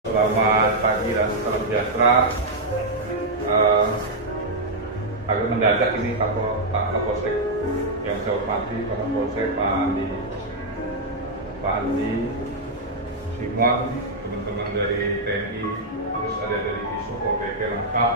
Selamat pagi dan salam sejahtera. Agak mendadak ini Pak Kapolsek yang saya hormati, Pak Kapolsek, Pak Andi, semua teman-teman dari TNI, terus ada dari ISU, OPP lengkap,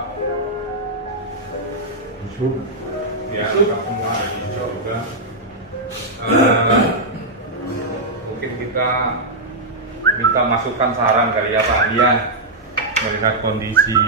ya lengkap semua, dari ISU juga. Mungkin kita minta masukan saran kali ya Pak Dian, melihat kondisi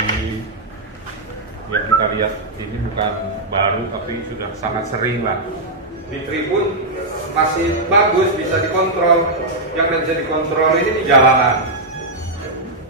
yang kita lihat ini bukan baru tapi sudah sangat sering lah. Di tribun masih bagus, bisa dikontrol. Yang tidak bisa dikontrol ini di jalanan.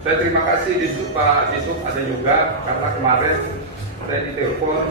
Saya terima kasih di Pak Disub ada juga, karena kemarin saya ditelepon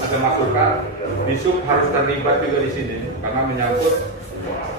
ada masukan Disub harus terlibat juga di sini karena menyangkut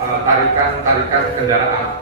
tarikan kendaraan.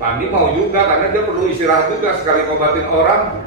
Pak Andi mau juga karena dia perlu istirahat juga, sekali ngobatin orang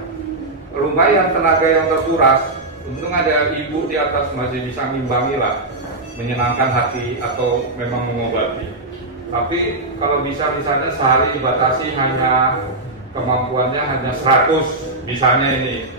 lumayan tenaga yang terkuras. Untung ada ibu di atas masih bisa ngimbangi lah, menyenangkan hati atau memang mengobati. Tapi kalau bisa misalnya sehari dibatasi hanya kemampuannya hanya 100 misalnya ini.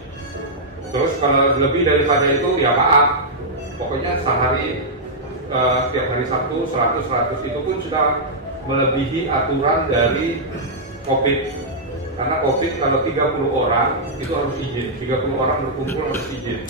Terus kalau lebih daripada itu ya maaf, pokoknya sehari tiap hari Sabtu 100 itu pun sudah melebihi aturan dari COVID. Karena COVID kalau 30 orang itu harus izin, 30 orang berkumpul harus izin.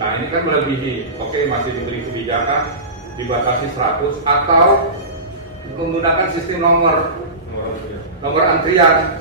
Nah ini kan melebihi, oke masih diberi kebijakan dibatasi 100 atau menggunakan sistem nomor antrian.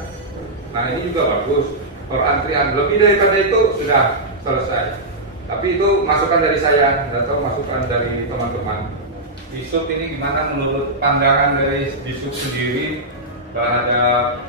Nah ini juga bagus, nomor antrian lebih daripada itu sudah selesai. Tapi itu masukan dari saya atau masukan dari teman-teman. Disub ini gimana menurut pandangan dari Disub sendiri terhadap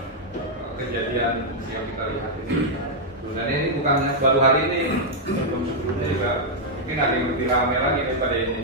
kejadian yang kita lihat ini? Dan ini bukan baru hari ini, sebelumnya juga mungkin ada yang lebih ramai lagi daripada ini.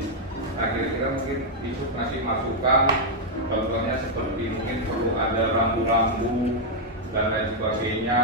Nah kira-kira mungkin Disub ngasih masukan, contohnya seperti mungkin perlu ada rambu-rambu dan lain sebagainya,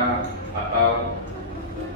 atau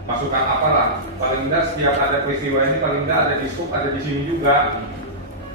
masukan apalah. Paling tidak setiap ada peristiwa ini paling tidak ada Disub ada di sini juga.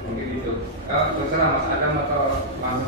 Mungkin itu. Terserah Mas Adam atau Mas.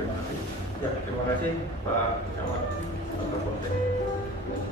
Terima kasih. Ya, terima kasih Pak Camat atau Polsek.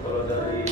Kalau dari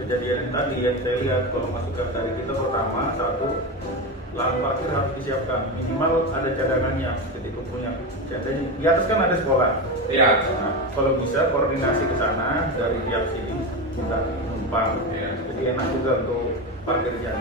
kejadian yang tadi yang saya lihat, kalau masukan dari kita pertama, satu, lahan parkir harus disiapkan, minimal ada cadangannya ketika punya. Jadi di atas kan ada sekolah. Iya. Nah, kalau bisa koordinasi ke sana dari pihak sini minta numpang. Ya. Jadi enak juga untuk parkirnya.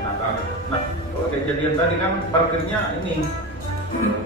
Nah, kalau kejadian tadi kan parkirnya ini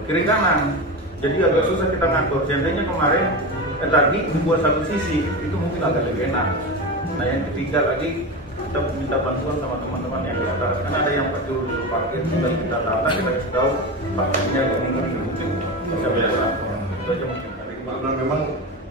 kiri kanan, jadi agak susah kita ngatur. Seandainya kemarin tadi dibuat satu sisi, itu mungkin agak lebih enak. Nah, yang ketiga lagi kita minta bantuan sama teman-teman yang di atas, karena ada yang dulu parkir, kita datang kita kasih tahu parkirnya ini mungkin bisa biasa. Itu aja mungkin. Dan memang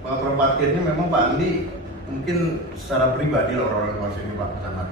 pengaturan parkirnya memang Pak Andi mungkin secara pribadi orang-orang luar sini Pak Camat.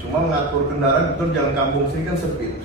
Cuma mengatur kendaraan betul jalan kampung sini kan sempit.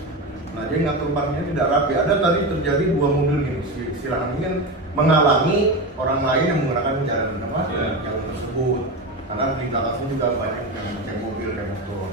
Nah jadi ngatur parkirnya tidak rapi. Ada tadi terjadi 2 mobil gini, silakan ingin menghalangi orang lain yang menggunakan jalan jalan tersebut. Karena di belakang juga banyak yang pakai mobil dan motor.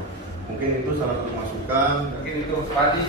Mungkin itu salah satu masukan. Mungkin itu Padi,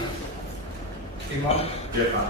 Simon. Ya Pak.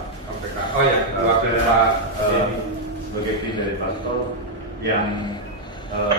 Oh ya, wakil Pak. Sebagai tim dari Pastor yang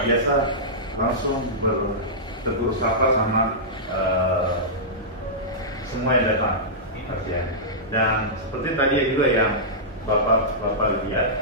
biasa langsung bertegur sapa sama semua yang datang ya. Dan seperti tadi juga yang Bapak lihat,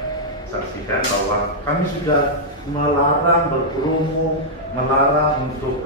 saksikan bahwa kami sudah melarang berkerumun, melarang untuk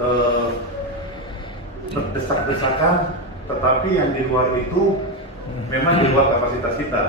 berdesak-desakan, tetapi yang di luar itu memang di luar kapasitas kita.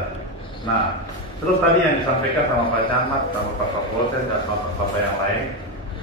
Nah, terus tadi yang disampaikan sama Pak Camat, sama Pak Kapolsek dan sama Bapak yang lain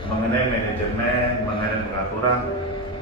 mengenai manajemen, mengenai pengaturan.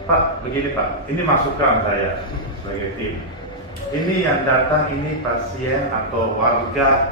Pak, begini Pak, ini masukan saya sebagai tim. Ini yang datang ini pasien atau warga,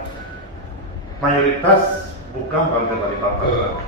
mayoritas bukan warga Balikpapan.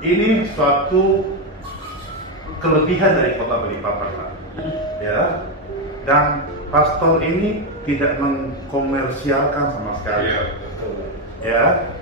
Ini suatu kelebihan dari kota Balikpapan Pak. Ya, dan Pastor ini tidak mengkomersialkan sama sekali. Ya,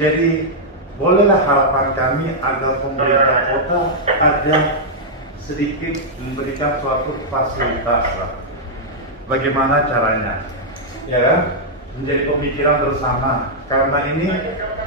jadi bolehlah harapan kami agar pemerintah kota ada sedikit memberikan suatu fasilitas lah. Bagaimana caranya? Ya, menjadi pemikiran bersama. Karena ini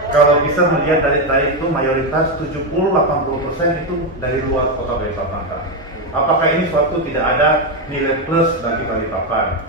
kalau bisa melihat dari tadi itu mayoritas 70-80% itu dari luar kota Balikpapan. Apakah ini suatu tidak ada nilai plus bagi Balikpapan?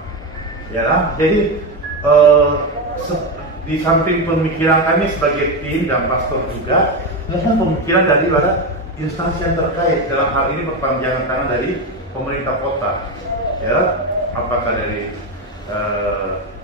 Ya kan? Jadi di samping pemikiran kami sebagai tim dan pastor juga, mohon pemikiran dari instansi yang terkait, dalam hal ini perpanjangan tangan dari pemerintah kota, ya, apakah dari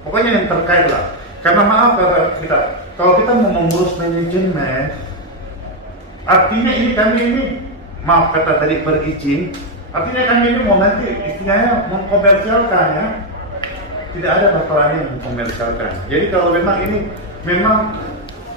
pokoknya yang terkait lah. Karena maaf kalau kita mau mengurus manajemen, artinya ini kami ini, maaf kata tadi berizin, artinya kami ini mau nanti istilahnya mengkomersialkan, ya. Tidak ada masalah yang mengkomersialkan. Jadi kalau memang ini memang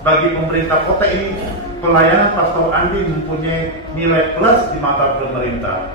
bagi pemerintah kota ini pelayanan Pastor Andi mempunyai nilai plus di mata pemerintah,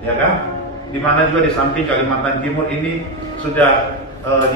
ya kan? Dimana juga di samping Kalimantan Timur ini sudah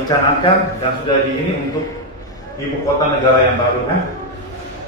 dicanangkan dan sudah ini untuk ibu kota negara yang baru, kan?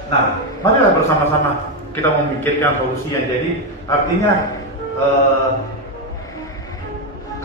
Nah, marilah bersama-sama kita memikirkan solusi yang jadi artinya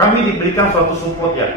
kami diberikan suatu support ya,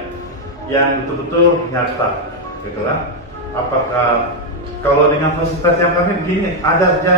yang betul-betul nyata, gitu kan? Apakah kalau dengan fasilitas yang kami begini ada saja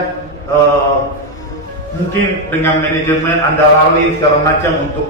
mungkin dengan manajemen Anda lalui segala macam untuk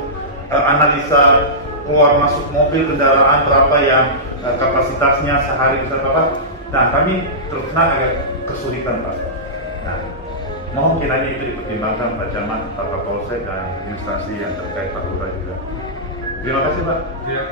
analisa keluar masuk mobil kendaraan berapa yang kapasitasnya sehari bisa berapa. Nah, kami terus terang agak kesulitan, Pak. Nah, mohon kiranya itu dipertimbangkan Pak Camat, Pak Kapolsek dan instansi yang terkait, Pak Lurah juga. Terima kasih, Pak. Ya.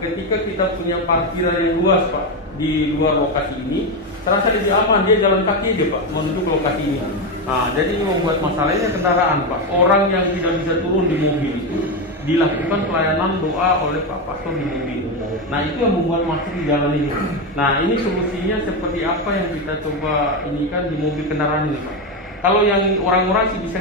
Ketika kita punya parkiran yang luas, Pak, di luar lokasi ini, terasa lebih aman, dia jalan kaki aja, Pak, menuju ke lokasi ini. Nah, jadi ini membuat masalahnya kendaraan, Pak. Orang yang tidak bisa turun di mobil itu dilakukan pelayanan doa oleh Pak Pastor di mobil. Nah, itu yang membuat masuk di jalan ini. Nah, ini solusinya seperti apa yang kita coba ini kan di mobil kendaraan ini, Pak. Kalau yang orang-orang sih bisa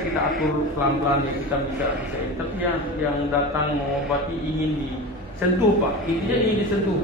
kita atur pelan-pelan, ya kita bisa. Tapi yang datang mengobati ingin disentuh, Pak. Intinya ingin disentuh.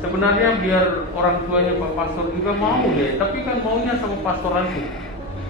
Sebenarnya biar orang tuanya Pak Pastor juga mau deh, tapi kan maunya sama pastoran itu.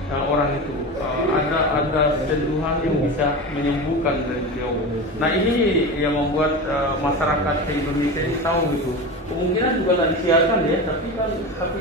Nah, orang itu ada sentuhan yang bisa menyembuhkan dari beliau. Nah, ini yang membuat masyarakat Indonesia ini tahu gitu. Kemungkinan juga nggak disiarkan ya, tapi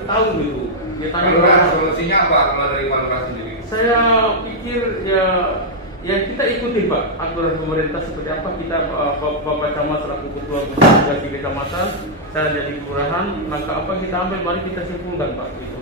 tahu gitu. Dia tanya solusinya apa kalau dari Pak Lurah sendiri? Saya pikir ya kita ikuti, Pak, aturan pemerintah seperti apa. Kita Bapak Camat selaku ketua organisasi kecamatan, saya jadi kelurahan, langkah apa kita ambil, mari kita simpulkan, Pak. Gitu.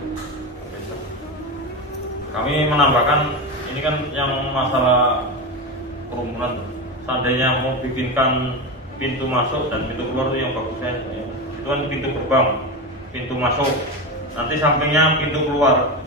Kami menambahkan ini kan yang masalah kerumunan. Seandainya mau bikinkan pintu masuk dan pintu keluar itu yang bagusnya itu kan pintu gerbang, pintu masuk, nanti sampingnya pintu keluar.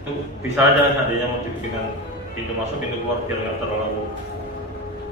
Itu bisa aja seandainya mau dibikinkan pintu masuk, pintu keluar biar nggak terlalu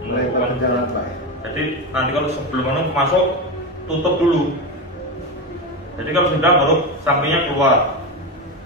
menentukan jalan, Pak. Jadi nanti kalau sebelum masuk tutup dulu. Jadi kalau sudah baru sampingnya keluar.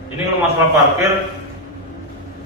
Ini kalau masalah parkir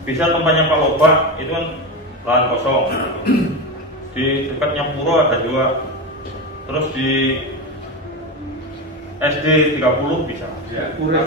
bisa tempatnya Pak Loba itu kan lahan kosong. Di dekatnya Puro ada juga. Terus di SD 30 bisa. Ya, di Pura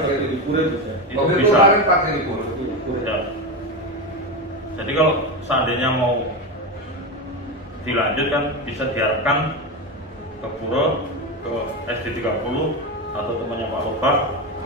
bisa. Itu bisa. Ya. Jadi kalau seandainya mau dilanjut kan bisa diarahkan ke Puro, ke SD 30 atau tempatnya Pak Loba,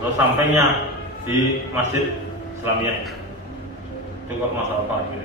terus sampainya di Masjid Islamiyah. Itu kok masalah parkir.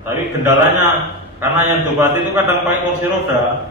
Tapi kendalanya karena yang diobat itu kadang pakai kursi roda,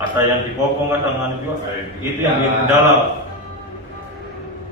ada yang dipopong kadang juga. Itu yang bikin kendala.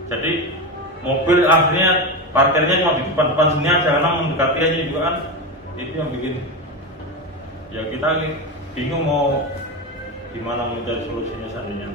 Jadi mobil akhirnya parkirnya cuma di depan sini aja karena mendekati aja juga kan. Itu yang bikin ya kita bingung mau gimana mencari solusinya seandainya.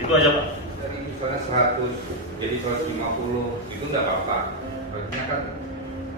Itu aja, Pak. Dari misalnya 100 jadi 150 itu nggak apa-apa. Artinya kan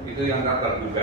itu yang tak terduga.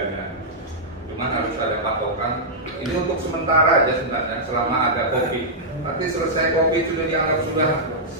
Cuman harus ada patokan. Ini untuk sementara aja sebenarnya selama ada COVID. Nanti selesai COVID sudah dianggap sudah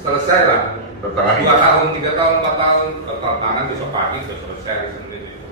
selesai lah. 2 tahun, 3 tahun, 4 tahun, tangan besok pagi sudah selesai sebenarnya itu.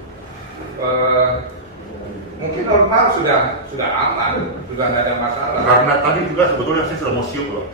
Mungkin normal sudah aman, sudah nggak ada masalah. Karena tadi juga sebetulnya saya sudah mau siup loh.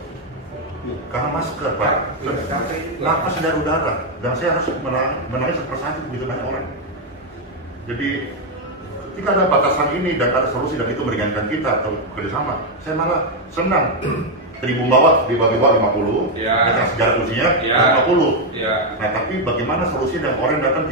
Karena masker, Pak. Napas dan udara. Dan saya harus menangis sepersatu begitu banyak orang. Jadi ketika ada batasan ini dan ada solusi dan itu meringankan kita atau kerjasama, saya malah senang. tribun bawah dibagi bawah 50, Ya. dengan sejarah kursinya Ya. 50. Ya. Nah tapi bagaimana solusinya dan orang datang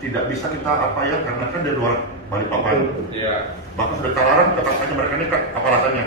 tidak bisa kita apa ya, karena kan dari luar Balikpapan. Ya. Bahkan sudah tawaran tetap saja mereka nekat, apa alasannya?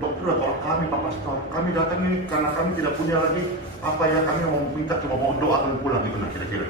Dokter, tolong kami Pak Pastor, kami datang ini karena kami tidak punya lagi apa ya, kami mau minta cuma mau doa dan pulang gitu nah kira-kira.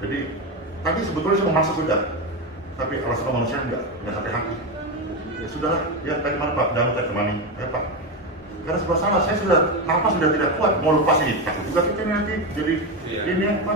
Jadi tadi sebetulnya saya mau masuk sudah, tapi alasan manusia nggak sampai hati. Ya sudah, ya bagaimana Pak, dan saya temani, ya Pak. Karena sebelah sana saya sudah napas sudah tidak kuat, mau lepas ini takut juga kita nanti jadi ini apa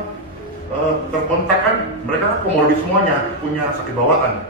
terkontak kan, mereka kan komorbid semuanya, punya sakit bawaan.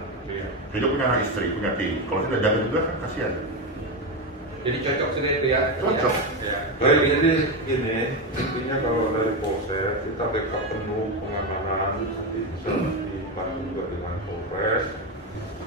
Dia punya anak istri, punya tim. Kalau tidak jaga juga kan kasihan. Jadi cocok sudah itu ya? Cocok. Ya. Baik, jadi ini intinya kalau dari Polsek kita backup penuh pengamanan, nanti bisa dibantu juga dengan Polres.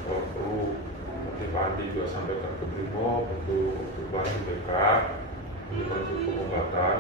Kalau perlu nanti Pak Andi juga sampaikan ke Brimob untuk bantu backup, untuk bantu pengobatan,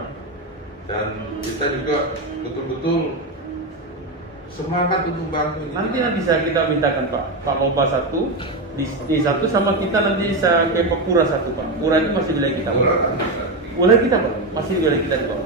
dan kita juga betul-betul semangat untuk bantu ini. Nanti bisa kita mintakan Pak Loba 1 di 1 sama kita nanti bisa ke Pura 1 Pak. Pura itu masih wilayah kita. Wilayah kita Pak, masih wilayah kita Pak.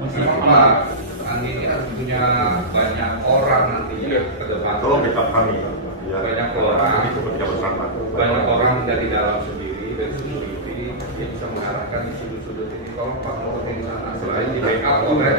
Masih Pak Andi ini harus punya banyak orang nantinya ke depan. Tolong backup kami. Ya, Banyak orang. Ini seperti bersama. Banyak orang dari dalam sendiri, dari security yang bisa mengarahkan di sudut-sudut ini. Kalau Pak mau ke sana, selain di backup oleh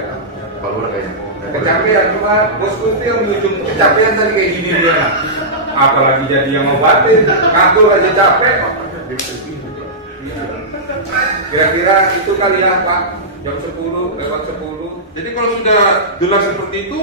Baru kayaknya. kecapean, cuma bos Kunti yang ujung kecapean tadi kayak gini dia. Apalagi jadi yang ngobatin, ngatur aja capek. Kira-kira itu kali ya Pak, jam 10, lewat 10. Jadi kalau sudah jelas seperti itu,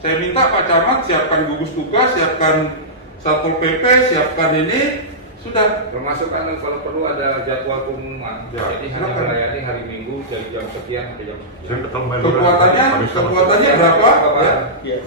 saya minta Pak Camat siapkan gugus tugas, siapkan Satpol PP, siapkan ini, sudah. Termasuk kan kalau perlu ada jadwal pengumuman. Ya, Jadi hanya silakan. melayani hari Minggu dari jam sekian sampai jam sekian. Saya ketemu Kekuatannya berapa? Ya. Iya.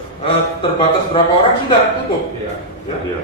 Terbatas berapa orang sudah tutup. Ya. Ya.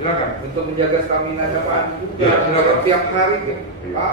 Silakan untuk menjaga stamina Pak Andi juga. Ya, Silakan tiap hari Pak.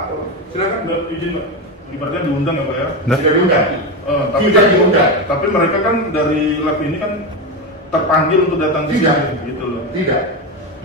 Silakan. Izin Pak, ibaratnya diundang ya Pak ya. Tidak diundang. Tapi Tidak diundang. Tapi mereka kan dari lab ini kan terpanggil untuk datang ke Tidak. sini gitu loh. Tidak.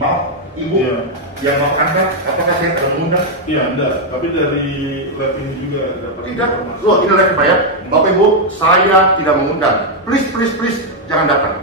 Maaf, Ibu. Iya. Yang mau Anda, apakah saya tidak mengundang? Iya, enggak. Tapi dari lab ini juga dapat Tidak. informasi. Loh, ini lagi Pak ya. Bapak Ibu, saya tidak mengundang. Please, jangan datang.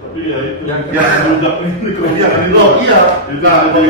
Tapi ya itu Yang budak ini kerjaan itu. Loh, iya. Itu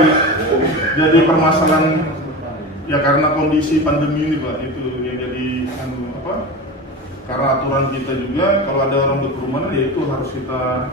jadi permasalahan ya karena kondisi pandemi ini Pak, itu yang jadi karena aturan kita juga kalau ada orang berkerumun ya itu harus kita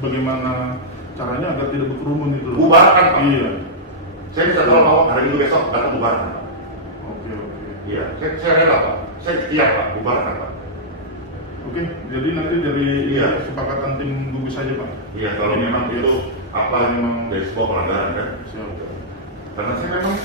bagaimana caranya agar tidak berkerumun itu loh. Bubarkan, Pak. Iya. Saya bisa tolong bawa hari Minggu besok datang bubarkan. Oke. Iya, saya rela Pak. Saya setia Pak, bubarkan Pak. Oke, jadi nanti dari Iya. kesepakatan tim gugus saja Pak. Iya, kalau memang itu apa Memang. dari sebuah pelanggaran kan? Siap. Karena saya memang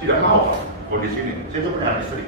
tidak mau Pak, kondisi ini. Saya juga punya anak istri.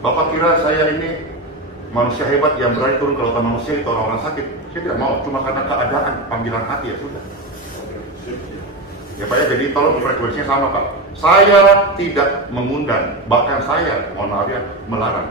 Bapak kira saya ini manusia hebat yang berani turun ke lautan manusia itu orang-orang sakit? Saya tidak mau, cuma karena keadaan, panggilan hati ya sudah. Ya Pak ya, jadi tolong frekuensinya sama Pak. Saya tidak mengundang, bahkan saya, mohon maaf ya, melarang.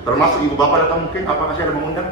Termasuk ibu bapak datang mungkin, apakah saya ada mengundang?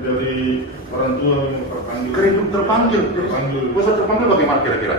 Dari orang tua yang terpanggil. Terpanggil. Terpanggil. Pusat terpanggil bagaimana kira-kira?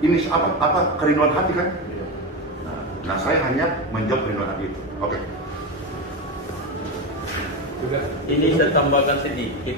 Ini apa kerinduan hati kan? Nah saya hanya menjawab kerinduan hati itu. Oke. Ini saya tambahkan sedikit,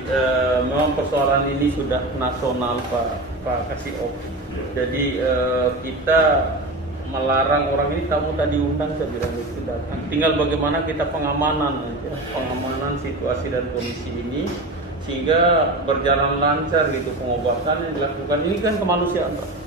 memang persoalan ini sudah nasional Pak Kasih. Jadi kita melarang orang ini tamu tadi undang saya bilang itu datang. Tinggal bagaimana kita pengamanan situasi dan kondisi ini sehingga berjalan lancar gitu pengobatan yang dilakukan. Ini kan kemanusiaan Pak.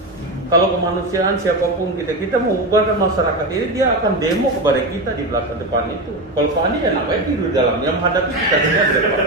Kalau kemanusiaan siapapun kita mau ubahkan masyarakat ini, dia akan demo kepada kita di belakang depan itu. Kalau Pak Andi ya namanya di dalamnya menghadapi kita semua di depan.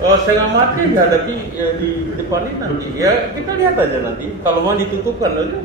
Setengah mati dihadapi di depan ini nanti. Ya kita lihat aja nanti. Kalau mau ditutupkan itu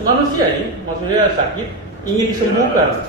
manusia ini, maksudnya sakit ingin disembuhkan.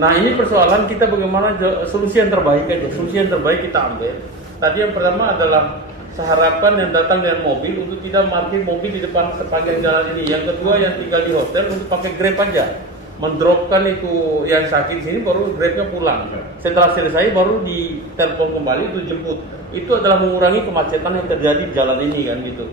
Nah ini persoalan kita bagaimana solusi yang terbaik aja. Solusi yang terbaik kita ambil. Tadi yang pertama adalah seharapan yang datang dengan mobil untuk tidak parkir mobil di depan sepanjang jalan ini. Yang kedua yang tinggal di hotel untuk pakai Grab aja, mendropkan itu yang sakit di sini baru Grabnya pulang. Setelah selesai baru ditelepon kembali untuk jemput. Itu adalah mengurangi kemacetan yang terjadi di jalan ini kan gitu.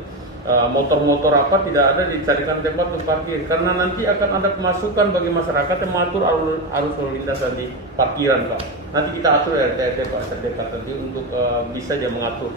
motor-motor apa tidak ada dicarikan tempat untuk parkir, karena nanti akan ada pemasukan bagi masyarakat yang mengatur arus lalu lintas di parkiran Pak. Nanti kita atur RT Pak terdekat nanti untuk bisa dia mengatur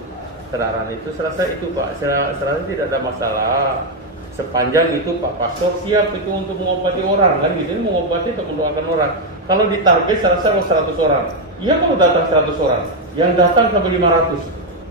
kendaraan itu. Serasa itu Pak, serasa tidak ada masalah sepanjang itu Pak Pastor siap itu untuk mengobati orang kan gitu, ini mengobati atau mendoakan orang. Kalau ditarget serasa 100 orang, iya kalau datang 100 orang, yang datang sampai 500.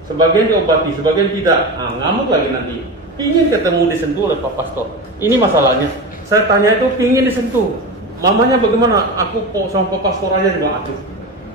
Sebagian diobati, sebagian tidak. Nah, ngamuk lagi nanti. Pingin ketemu disentuh oleh Pak Pastor. Ini masalahnya. Saya tanya itu pingin disentuh. Mamanya bagaimana? Aku kok sama Pak Pastor aja juga aduh.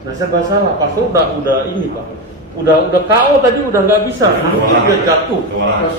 Nah serba salah. Pastor udah ini Pak. Udah KO tadi udah nggak bisa. Hampir dia jatuh.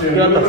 Di atas.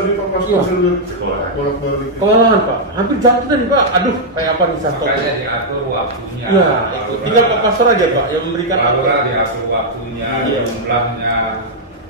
Kewalahan Pak. Hampir jatuh tadi Pak. Aduh kayak apa nih satu. Makanya diatur waktunya. Iya. Itu. Tinggal Pak Pastor aja Pak yang memberikan. Barulah diatur waktunya, jumlahnya.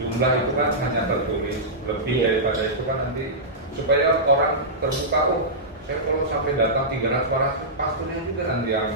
Jumlah itu kan hanya tertulis, lebih daripada itu kan nanti supaya orang terbuka, oh saya kalau sampai datang 300 orang pasturnya juga nanti yang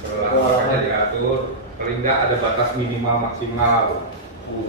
makanya diatur, paling nggak ada batas minimal maksimal,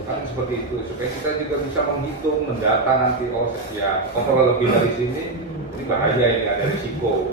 kan seperti itu supaya kita juga bisa menghitung, mendata nanti oh ya kalau lebih dari sini ini bahaya ini ada risiko.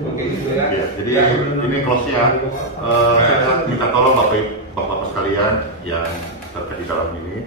Oke gitu ya. Jadi ini close ya. Saya minta tolong Bapak sekalian yang terkait di dalam ini.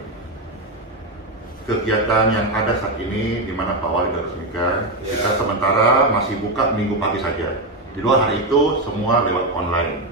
Kegiatan yang ada saat ini di mana Pak Wali diresmikan, kita sementara masih buka Minggu pagi saja. Di luar hari itu semua lewat online.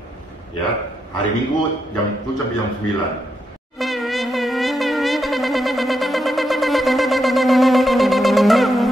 Ya, hari Minggu jam 7 sampai jam 9.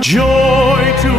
Joy to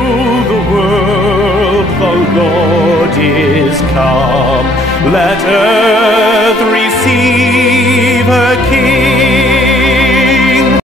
the world, the Lord is come. Let earth receive